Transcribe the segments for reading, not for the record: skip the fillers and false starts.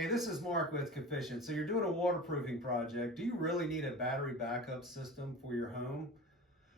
Hey, this is Mark with Coefficient. So you're doing a waterproofing project. Do you really need a battery backup system for your home?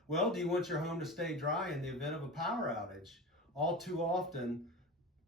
Well, do you want your home to stay dry in the event of a power outage? All too often,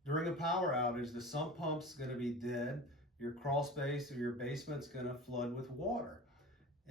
during a power outage, the sump pump's going to be dead. Your crawl space or your basement's going to flood with water.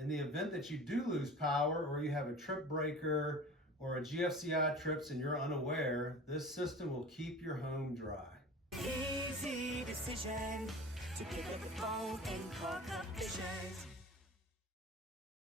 In the event that you do lose power or you have a trip breaker or a GFCI trips and you're unaware, this system will keep your home dry. Easy decision to pick up the phone and call Coefficient.